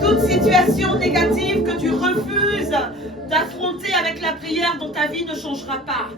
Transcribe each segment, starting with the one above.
Toute situation négative que tu refuses d'affronter avec la prière dans ta vie ne changera pas.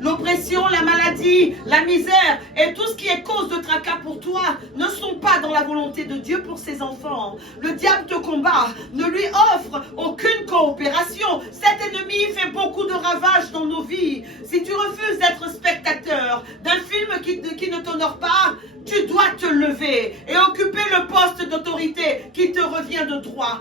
L'oppression, la maladie, la misère et tout ce qui est cause de tracas pour toi ne sont pas dans la volonté de Dieu pour ses enfants. Le diable te combat, ne lui offre aucune coopération. Cet ennemi fait beaucoup de ravages dans nos vies. Si tu refuses d'être spectateur d'un film qui ne t'honore pas, tu dois te lever et occuper le poste d'autorité qui te revient de droit.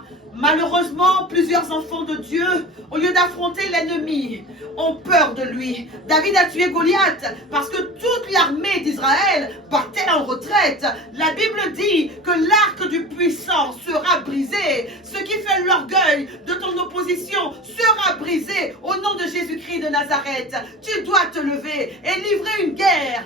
Malheureusement, plusieurs enfants de Dieu, au lieu d'affronter l'ennemi, ont peur de lui. David a tué Goliath parce que toute l'armée d'Israël partait en retraite. La Bible dit que l'arc du puissant sera brisé. Ce qui fait l'orgueil de ton opposition sera brisé au nom de Jésus-Christ de Nazareth. Tu dois te lever et livrer une guerre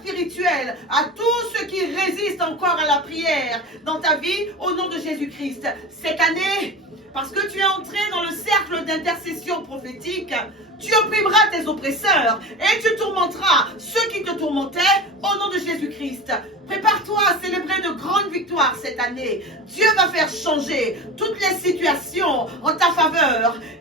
spirituelle à tous ceux qui résistent encore à la prière dans ta vie au nom de Jésus-Christ. Cette année, parce que tu es entré dans le cercle d'intercession prophétique, tu opprimeras tes oppresseurs et tu tourmenteras ceux qui te tourmentaient au nom de Jésus-Christ. Prépare-toi à célébrer de grandes victoires cette année. Dieu va faire changer toutes les situations en ta faveur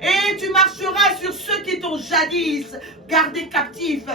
et tu marcheras sur ceux qui t'ont jadis gardé captifs.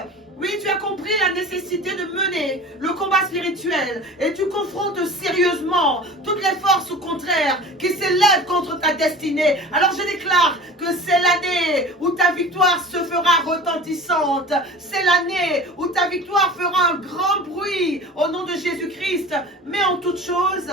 Oui, tu as compris la nécessité de mener le combat spirituel et tu confrontes sérieusement toutes les forces contraires qui s'élèvent contre ta destinée. Alors je déclare que c'est l'année où ta victoire se fera retentissante. C'est l'année où ta victoire fera un grand bruit au nom de Jésus-Christ. Mais en toute chose,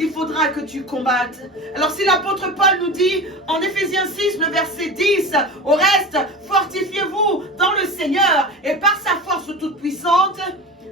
il faudra que tu combattes. Alors si l'apôtre Paul nous dit en Éphésiens 6, le verset 10, au reste, fortifiez-vous dans le Seigneur et par sa force toute puissante,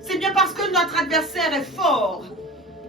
c'est bien parce que notre adversaire est fort.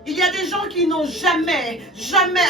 Il y a des gens qui n'ont jamais,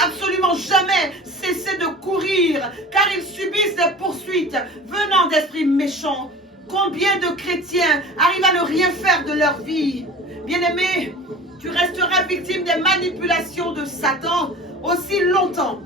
absolument jamais cessé de courir car ils subissent des poursuites venant d'esprits méchants. Combien de chrétiens arrivent à ne rien faire de leur vie? Bien-aimés, tu resteras victime des manipulations de Satan aussi longtemps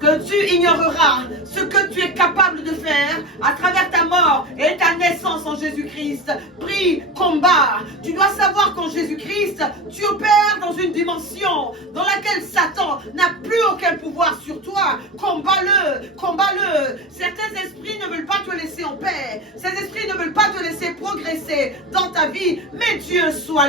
que tu ignoreras ce que tu es capable de faire à travers ta mort et ta naissance en Jésus-Christ. Prie, combat. Tu dois savoir qu'en Jésus-Christ, tu opères dans une dimension dans laquelle Satan n'a plus aucun pouvoir sur toi. Combat-le, combat-le. Certains esprits ne veulent pas te laisser en paix. Ces esprits ne veulent pas te laisser progresser dans ta vie. Mais Dieu soit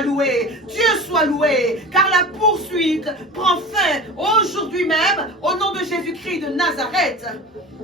loué. Dieu soit loué. Car la poursuite prend fin aujourd'hui même au nom de Jésus-Christ de Nazareth.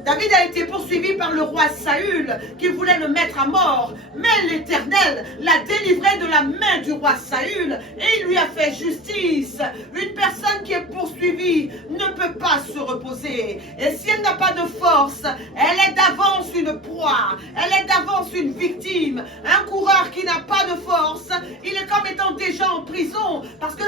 David a été poursuivi par le roi Saül qui voulait le mettre à mort. Mais l'Éternel l'a délivré de la main du roi Saül et il lui a fait justice. Une personne qui est poursuivie ne peut pas se reposer. Et si elle n'a pas de force, elle est d'avance une proie. Elle est d'avance une victime. Un coureur qui n'a pas de force, il est comme étant déjà en prison parce que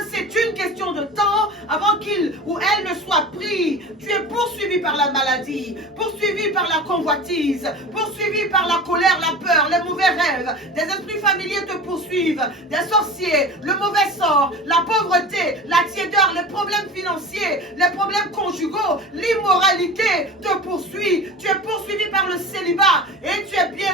c'est une question de temps avant qu'il ou elle ne soit pris. Tu es poursuivi par la maladie, poursuivi par la convoitise, poursuivi par la colère, la peur, les mauvais rêves. Des esprits familiers te poursuivent, des sorciers, le mauvais sort, la pauvreté, la tiédeur, les problèmes financiers, les problèmes conjugaux, l'immoralité te poursuit. Tu es poursuivi par le célibat et tu es bien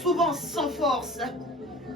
souvent sans force.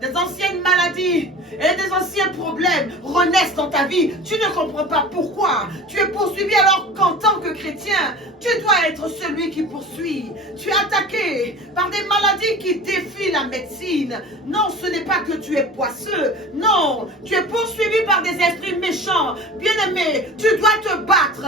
Des anciennes maladies et des anciens problèmes renaissent dans ta vie. Tu ne comprends pas pourquoi. Tu es poursuivi alors qu'en tant que chrétien, tu dois être celui qui poursuit. Tu es attaqué par des maladies qui défient la médecine. Non, ce n'est pas que tu es poisseux. Non, tu es poursuivi par des esprits méchants. Bien-aimé, tu dois te battre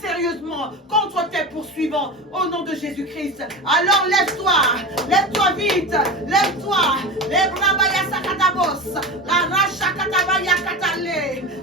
sérieusement contre tes poursuivants au nom de Jésus-Christ. Alors lève-toi vite. Lève-toi.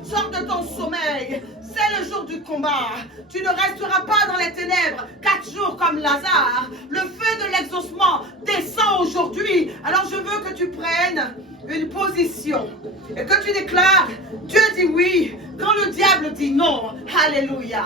Sors de ton sommeil. C'est le jour du combat. Tu ne resteras pas dans les ténèbres 4 jours comme Lazare. Le feu de l'exaucement descend aujourd'hui. Alors je veux que tu prennes une position et que tu déclares, Dieu dit oui quand le diable dit non. Alléluia.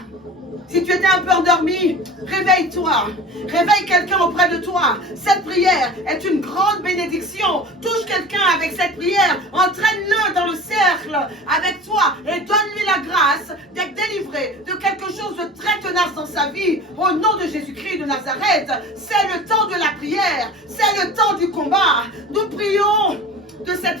Si tu étais un peu endormi, réveille-toi. Réveille quelqu'un auprès de toi. Cette prière est une grande bénédiction. Touche quelqu'un avec cette prière. Entraîne-le dans le cercle avec toi et donne-lui la grâce d'être délivré de quelque chose de très tenace dans sa vie. Au nom de Jésus-Christ de Nazareth, c'est le temps de la prière. C'est le temps du combat. Nous prions de cette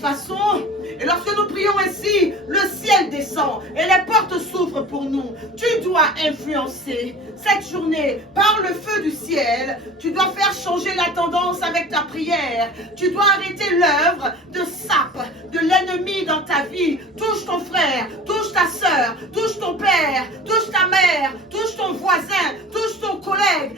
façon Et lorsque nous prions ainsi, le ciel descend et les portes s'ouvrent pour nous. Tu dois influencer cette journée par le feu du ciel. Tu dois faire changer la tendance avec ta prière. Tu dois arrêter l'œuvre de sape de l'ennemi dans ta vie. Touche ton frère, touche ta soeur, touche ton père, touche ta mère, touche ton voisin, touche ton collègue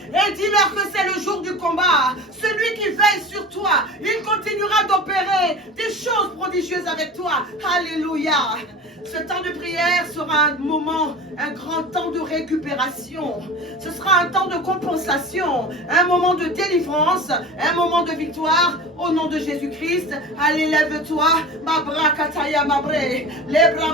et dis-leur que c'est le jour du combat. Celui qui veille sur toi, il continuera d'opérer des choses prodigieuses avec toi. Alléluia. Ce temps de prière sera un moment, un grand temps de récupération. Ce sera un temps de compensation, un moment de délivrance, un moment de victoire au nom de Jésus-Christ. Allez, lève-toi. Mabra kataya mabre. Lebra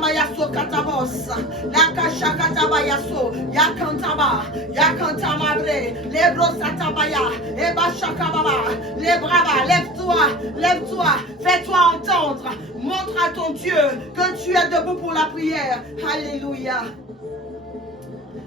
mayaso katabos. La kasha katabayaso. Yakantaba. Yakanta mabre. Lebro satabaya. Eba shakababa. Lebraba. Lève-toi. Lève-toi. Fais-toi entendre. Montre à ton Dieu que tu es debout pour la prière. Alléluia.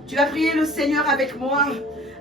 Tu vas prier le Seigneur avec moi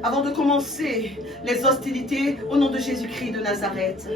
avant de commencer les hostilités au nom de Jésus-Christ de Nazareth.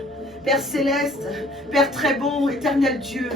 Père céleste, Père très bon, éternel Dieu,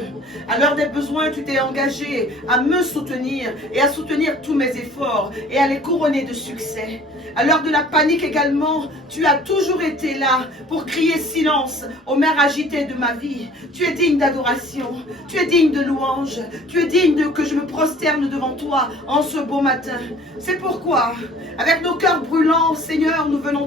à l'heure des besoins, tu t'es engagé à me soutenir et à soutenir tous mes efforts et à les couronner de succès. À l'heure de la panique également, tu as toujours été là pour crier silence aux mers agitées de ma vie. Tu es digne d'adoration, tu es digne de louange, tu es digne que je me prosterne devant toi en ce beau matin. C'est pourquoi, avec nos cœurs brûlants, Seigneur, nous venons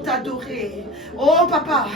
t'adorer. Oh Papa,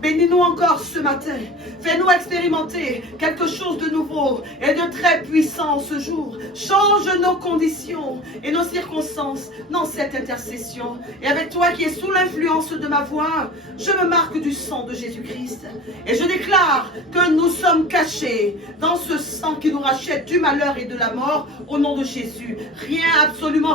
bénis-nous encore ce matin. Fais-nous expérimenter quelque chose de nouveau et de très puissant ce jour. Change nos conditions et nos circonstances dans cette intercession. Et avec toi qui es sous l'influence de ma voix, je me marque du sang de Jésus-Christ. Et je déclare que nous sommes cachés dans ce sang qui nous rachète du malheur et de la mort au nom de Jésus. Rien, absolument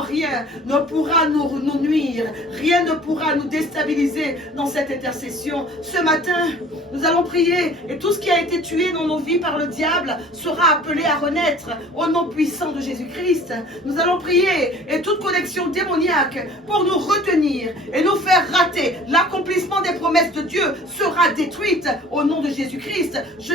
rien ne pourra nous nuire. Rien ne pourra nous déstabiliser dans cette intercession. Ce matin, nous allons prier et tout ce qui a été tué dans nos vies par le diable sera appelé à renaître au nom puissant de Jésus-Christ. Nous allons prier et toute connexion démoniaque pour nous retenir et nous faire rater l'accomplissement des promesses de Dieu sera détruite au nom de Jésus-Christ. Je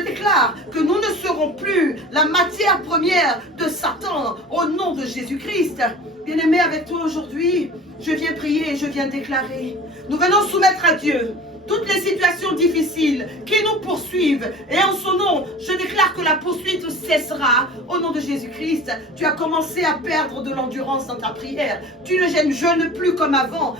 déclare que nous ne serons plus la matière première de Satan au nom de Jésus-Christ. Bien-aimé, avec toi aujourd'hui, je viens prier et je viens déclarer. Nous venons soumettre à Dieu toutes les situations difficiles qui nous poursuivent. Et en son nom, je déclare que la poursuite cessera au nom de Jésus-Christ. Tu as commencé à perdre de l'endurance dans ta prière. Tu ne jeûnes plus comme avant.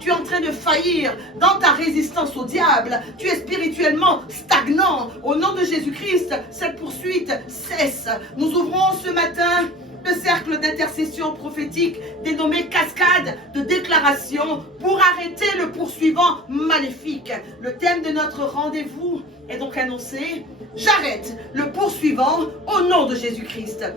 Tu es en train de faillir dans ta résistance au diable. Tu es spirituellement stagnant. Au nom de Jésus-Christ, cette poursuite cesse. Nous ouvrons ce matin le cercle d'intercession prophétique dénommé cascade de déclaration pour arrêter le poursuivant maléfique. Le thème de notre rendez-vous est donc annoncé. J'arrête le poursuivant au nom de Jésus-Christ.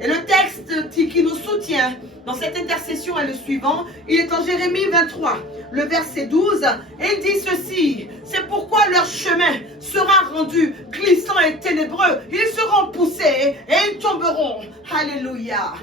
Et le texte qui nous soutient dans cette intercession est le suivant. Il est en Jérémie 23, le verset 12. Et il dit ceci. C'est pourquoi leur chemin sera rendu glissant et ténébreux. Ils seront poussés et ils tomberont. Alléluia.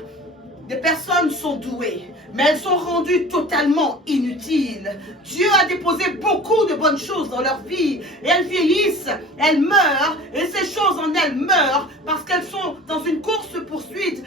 Des personnes sont douées, mais elles sont rendues totalement inutiles. Dieu a déposé beaucoup de bonnes choses dans leur vie. Et elles vieillissent, elles meurent, et ces choses en elles meurent parce qu'elles sont dans une course-poursuite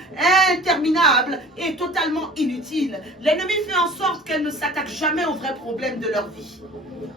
interminable et totalement inutile. L'ennemi fait en sorte qu'elles ne s'attaquent jamais aux vrais problèmes de leur vie.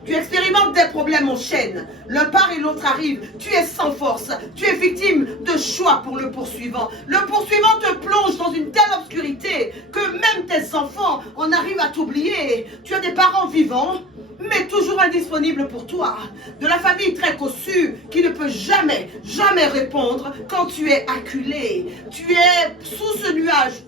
Tu expérimentes des problèmes en chaîne. L'un part et l'autre arrive. Tu es sans force. Tu es victime de choix pour le poursuivant. Le poursuivant te plonge dans une telle obscurité que même tes enfants en arrivent à t'oublier. Tu as des parents vivants, mais toujours indisponibles pour toi. De la famille très cossue qui ne peut jamais répondre quand tu es acculé. Tu es sous ce nuage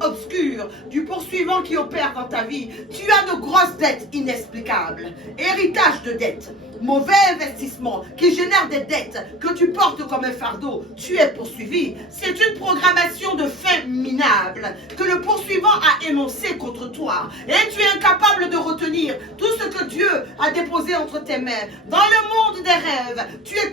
obscur du poursuivant qui opère dans ta vie. Tu as de grosses dettes inexplicables. Héritage de dettes. Mauvais investissement qui génère des dettes que tu portes comme un fardeau. Tu es poursuivi. C'est une programmation de fin minable que le poursuivant a énoncé contre toi. Et tu es incapable de retenir tout ce que Dieu a déposé entre tes mains. Dans le monde des rêves, tu es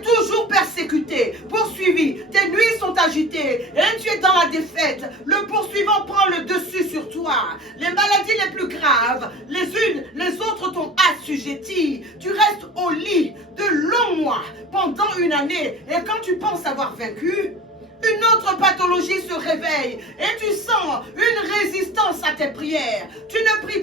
toujours persécuté, poursuivi. Tes nuits sont agitées et tu es dans la défaite. Le poursuivant prend le dessus sur toi. Les maladies les plus graves, les unes, les autres t'ont assujetti. Tu restes au lit de longs mois pendant une année. Et quand tu penses avoir vaincu, une autre pathologie se réveille et tu sens une résistance à tes prières. Tu ne pries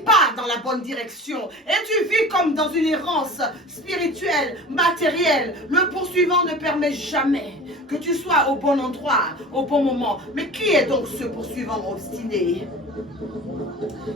pas dans la bonne direction et tu vis comme dans une errance spirituelle, matérielle. Le poursuivant ne permet jamais que tu sois au bon endroit, au bon moment. Mais qui est donc ce poursuivant obstiné?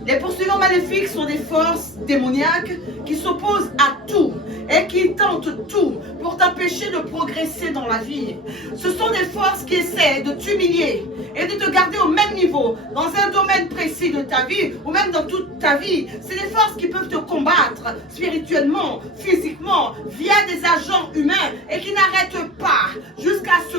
Les poursuivants maléfiques sont des forces démoniaques qui s'opposent à tout et qui tentent tout pour t'empêcher de progresser dans la vie. Ce sont des forces qui essaient de t'humilier et de te garder au même niveau dans un domaine précis de ta vie ou même dans toute ta vie. C'est des forces qui peuvent te combattre spirituellement, physiquement, via des agents humains et qui n'arrêtent pas jusqu'à ce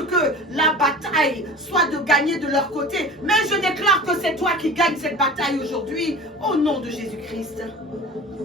que la bataille soit de gagner de leur côté. Mais je déclare que c'est toi qui gagnes cette bataille aujourd'hui au nom de Jésus-Christ.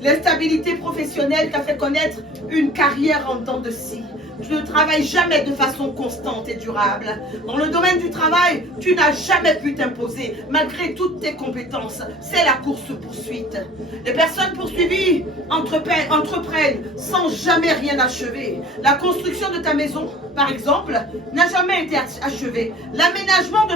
L'instabilité professionnelle t'a fait connaître une carrière en dents de scie. Tu ne travailles jamais de façon constante et durable. Dans le domaine du travail, tu n'as jamais pu t'imposer malgré toutes tes compétences. C'est la course-poursuite. Les personnes poursuivies entreprennent sans jamais rien achever. La construction de ta maison, par exemple, n'a jamais été achevée. L'aménagement de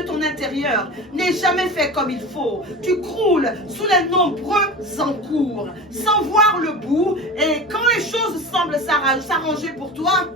ton intérieur n'est jamais fait comme il faut. Tu croules sous les nombreux encours sans voir le bout, et quand les choses semblent s'arranger pour toi,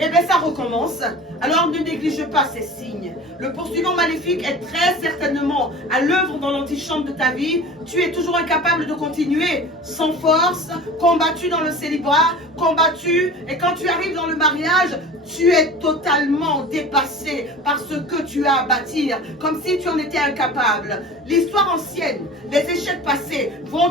eh bien ça recommence. Alors ne néglige pas ces signes. Le poursuivant maléfique est très certainement à l'œuvre dans l'antichambre de ta vie. Tu es toujours incapable de continuer, sans force, combattu dans le célibat, combattu, et quand tu arrives dans le mariage, tu es totalement dépassé par ce que tu as à bâtir, comme si tu en étais incapable. L'histoire ancienne, les échecs passés vont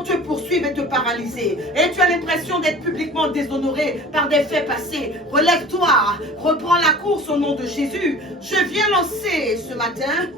te poursuivre et te paralyser. Et tu as l'impression d'être publiquement déshonoré par des faits passés. Relève-toi, reprends la course au nom de Jésus. Je viens lancer ce matin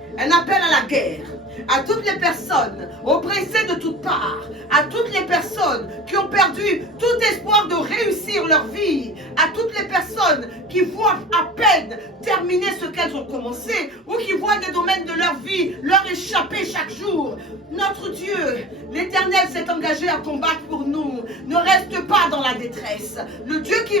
un appel à la guerre à toutes les personnes oppressées de toutes parts, à toutes les personnes qui ont perdu tout espoir de réussir leur vie, à toutes les personnes qui voient à peine terminer ce qu'elles ont commencé ou qui voient des domaines de leur vie leur échapper chaque jour. Notre Dieu, l'Éternel, s'est engagé à combattre pour nous. Ne reste pas dans la détresse. Le Dieu qui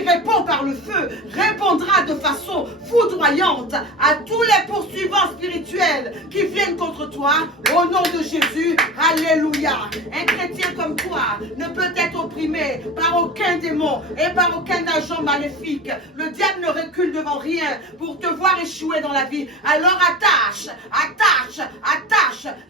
répond par le feu répondra de façon foudroyante à tous les poursuivants spirituels qui viennent contre toi. Au nom de Jésus, alléluia. Un chrétien comme toi ne peut être opprimé par aucun démon et par aucun agent maléfique. Le diable ne recule devant rien pour te voir échouer dans la vie. Alors attache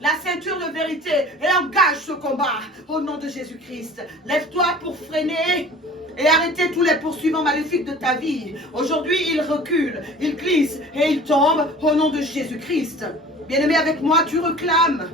la ceinture de vérité et engage ce combat au nom de Jésus-Christ. Lève-toi pour freiner et arrêter tous les poursuivants maléfiques de ta vie. Aujourd'hui, ils reculent, ils glissent et ils tombent au nom de Jésus-Christ. Bien-aimé, avec moi, tu réclames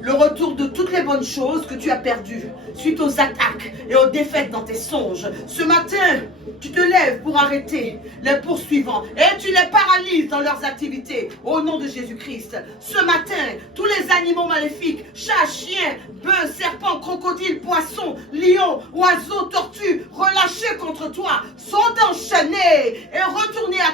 le retour de toutes les bonnes choses que tu as perdues suite aux attaques et aux défaites dans tes songes. Ce matin, tu te lèves pour arrêter les poursuivants et tu les paralyses dans leurs activités au nom de Jésus-Christ. Ce matin, tous les animaux maléfiques, chats, chiens, bœufs, serpents, crocodiles, poissons, lions, oiseaux, tortues, relâchés contre toi, sont enchaînés et retournés à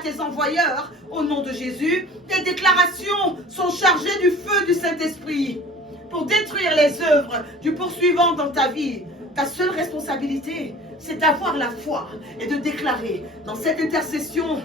tes envoyeurs au nom de Jésus. Tes déclarations sont chargées du feu du Saint-Esprit pour détruire les œuvres du poursuivant dans ta vie. Ta seule responsabilité, c'est d'avoir la foi et de déclarer dans cette intercession: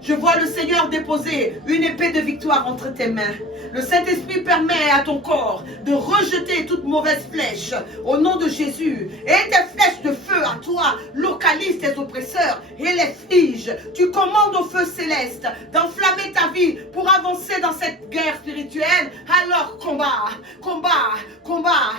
je vois le Seigneur déposer une épée de victoire entre tes mains. Le Saint-Esprit permet à ton corps de rejeter toute mauvaise flèche au nom de Jésus. Et tes flèches de feu à toi localisent tes oppresseurs et les figent. Tu commandes au feu céleste d'enflammer ta vie pour avancer dans cette guerre spirituelle. Alors combat, combat, combat.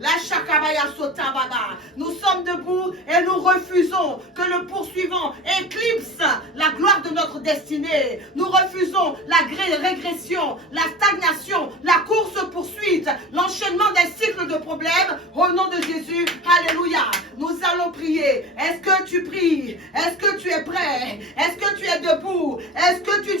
La chakabaya sota baba. Nous sommes debout et nous refusons que le poursuivant éclipse la gloire de notre destinée. Nous refusons la régression, la stagnation, la course-poursuite, l'enchaînement des cycles de problèmes au nom de Jésus. Alléluia. Nous allons prier. Est-ce que tu pries? Est-ce que tu es prêt? Est-ce que tu es debout? Est-ce que tu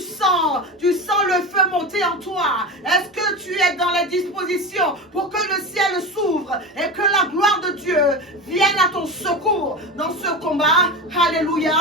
sens le feu monter en toi? Est-ce que tu es dans les dispositions pour que le ciel s'ouvre et que la gloire de Dieu vienne à ton secours dans ce combat? Alléluia.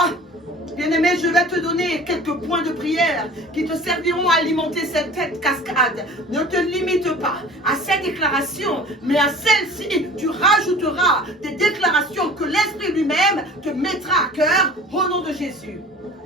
Bien-aimé, je vais te donner quelques points de prière qui te serviront à alimenter cette cascade. Ne te limite pas à ces déclarations, mais à celles-ci, tu rajouteras des déclarations que l'Esprit lui-même te mettra à cœur au nom de Jésus.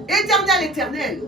Éternel,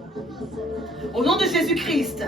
au nom de Jésus-Christ,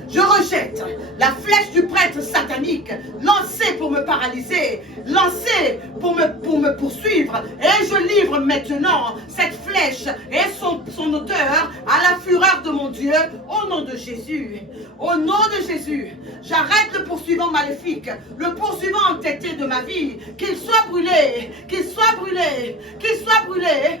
je rejette la flèche du prêtre satanique lancée pour me paralyser, lancée pour me poursuivre. Et je livre maintenant cette flèche et son auteur à la fureur de mon Dieu au nom de Jésus. Au nom de Jésus, j'arrête le poursuivant maléfique, le poursuivant entêté de ma vie, qu'il soit brûlé, qu'il soit brûlé, qu'il soit brûlé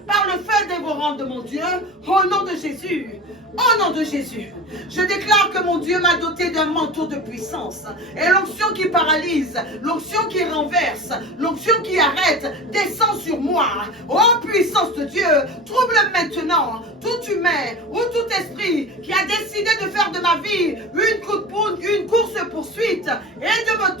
par le feu dévorant de mon Dieu au nom de Jésus. Au nom de Jésus, je déclare que mon Dieu m'a doté d'un manteau de puissance. Et l'onction qui paralyse, l'onction qui renverse, l'onction qui arrête, descend sur moi. Ô puissance de Dieu, trouble maintenant tout humain ou tout esprit qui a décidé de faire de ma vie une course-poursuite et de me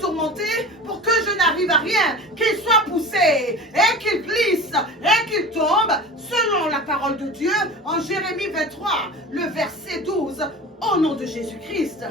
tourmenter pour que je n'arrive à rien, qu'il soit poussé et qu'il glisse et qu'il tombe selon la parole de Dieu en Jérémie 23, le verset 12, au nom de Jésus-Christ,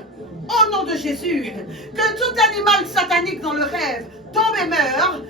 au nom de Jésus, que tout animal satanique dans le rêve tombe et meurt,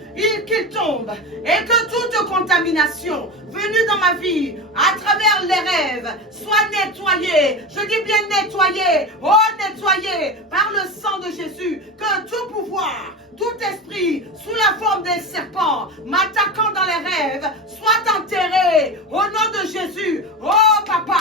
qu'il tombe, et que toute contamination venue dans ma vie, à travers les rêves, soit nettoyée, je dis bien nettoyée, oh nettoyée, par le sang de Jésus, que tout pouvoir, tout esprit, sous la forme des serpents, m'attaquant dans les rêves, soit enterré, au nom de Jésus, oh papa,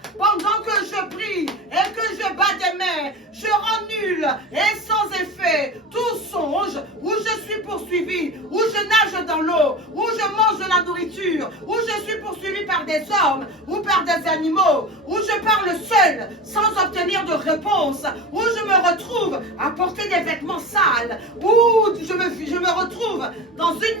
pendant que je prie et que je bats des mains, je rends nul et sans effet tout songe où je suis poursuivi, où je nage dans l'eau, où je mange de la nourriture, où je suis poursuivi par des hommes ou par des animaux, où je parle seul sans obtenir de réponse, où je me retrouve à porter des vêtements sales, où je me retrouve dans une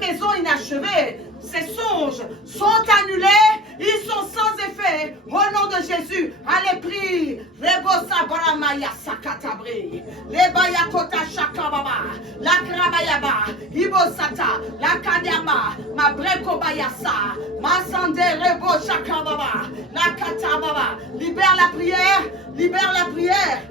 maison inachevée. Ces songes sont annulés, ils sont sans effet. Au nom de Jésus, allez prie. Rebosa baramaya sakatabri. Lebaya kota shakababa. La krabayaba. Ibosata. La kadiama. Ma breko bayasa. Ma sande rebo shakababa. La katababa. Libère la prière. Libère la prière.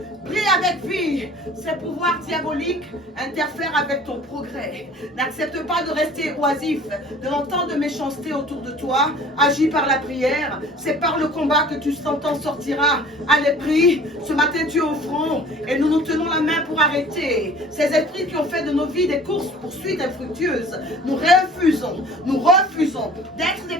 Prie avec vie. Ces pouvoirs diaboliques interfèrent avec ton progrès. N'accepte pas de rester oisif, de l'entendre de méchanceté autour de toi. Agis par la prière. C'est par le combat que tu t'en sortiras. Allez, prie. Ce matin, tu es au front et nous nous tenons la main pour arrêter ces esprits qui ont fait de nos vies des courses-poursuites infructueuses. Nous refusons d'être des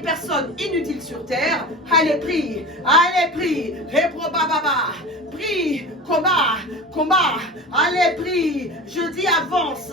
personnes inutiles sur terre. Allez, prie. Allez, prie. Reprobababa. Prie, combat, allez, prie, je dis avance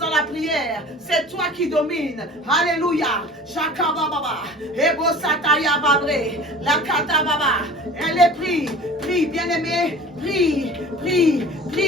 dans la prière, c'est toi qui domines, alléluia, Shakababa, Ebo Sataya Babre, la Katababa, allez, prie, bien-aimé, prie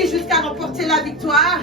jusqu'à remporter la victoire,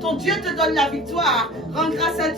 ton Dieu te donne la victoire, rends grâce à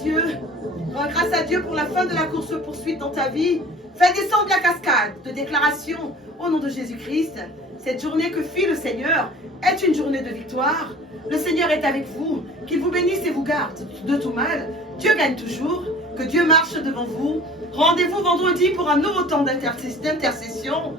Dieu pour la fin de la course-poursuite dans ta vie. Fais descendre la cascade de déclarations au nom de Jésus-Christ. Cette journée que fit le Seigneur est une journée de victoire. Le Seigneur est avec vous. Qu'il vous bénisse et vous garde de tout mal. Dieu gagne toujours. Que Dieu marche devant vous. Rendez-vous vendredi pour un nouveau temps d'intercession.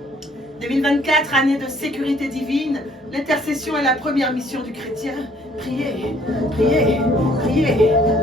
2024, année de sécurité divine. L'intercession est la première mission du chrétien. Priez.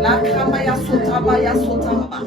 La kramaya sotabaya sotababa.